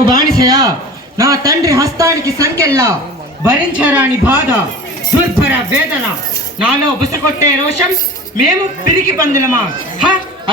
బానిసలకు బానిసయా, నా తండ్రి హస్తానికి సంకెళ్ళ, భరించరాని బాధ, దుర్భర వేదన, నాలో బుసకొట్టే రోషం, మేము పిరికి పందులమా?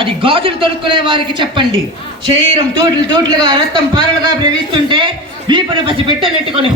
అది గాజులు తొడుక్కునే వారికి చెప్పండి. శరీరం తూట్లుగా రక్తం పారలుగా ప్రవహిస్తుంటే వీపును పసి పెట్టనెట్టుకొని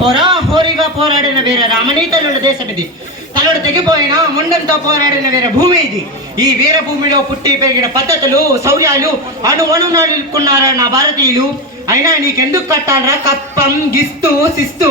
హోరీగా పోరాడిన వీర రామనీతనుల దేశం ఇది. తలడు తెగిపోయిన ముండంతో పోరాడిన వీర భూమి ఇది. ఈ వీరభూమిలో పుట్టి పెరిగిన పద్ధతులు, శౌర్యాలు అణుకున్నారా నా భారతీయులు. అయినా నీకెందుకు కట్టాలరా కప్పం, గిస్తూ శిస్తూ,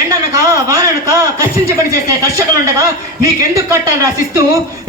ఎండనక వాననక కష్టించి పని చేసే కర్షకులుండగా నీకెందుకు కట్టాలరా శిస్తూ?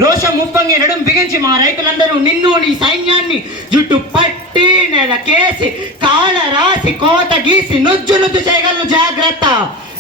రోషం ముప్పంగి నడుం బిగించి మా రైతులందరూ నిన్ను నీ సైన్యాన్ని జుట్టు పట్టి నేల కేసి కాళ్ళ రాసి కోత గీసి నుజ్జు చేయగలను, జాగ్రత్త.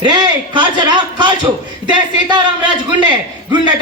రే కాల్చరా కాల్చు, ఇదే సీతారామరాజు గుండె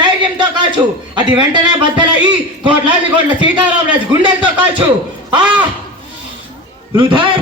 ధైర్యంతో కాల్చు. అది వెంటనే బద్దలయ్యి కోట్లాది కోట్ల సీతారామరాజు గుండెలతో కాల్చు. రుధర్,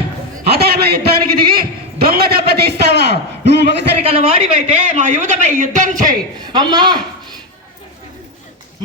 అధర్మ యుద్ధానికి దిగి దొంగ దెబ్బ తీస్తావా? నువ్వు మగసరి కల వాడివైతే మా యువతపై యుద్ధం చేయి. అమ్మా,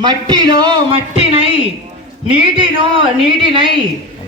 మట్టిలో మట్టినై, నీటిలో నీటినై,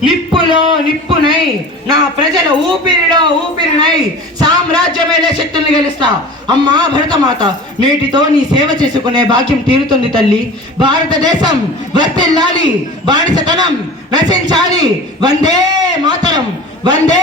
నిప్పులో నిప్పునై, నా ప్రజల ఊపిరిలో ఊపిరినై సామ్రాజ్యమైన శక్తుల్ని గెలుస్తా. అమ్మా భరతమాత, నేటితో నీ సేవ చేసుకునే భాగ్యం తీరుతుంది తల్లి. భారతదేశం వర్ధిల్లాలి, బానిసతనం నశించాలి. వందే మాతరం, వందే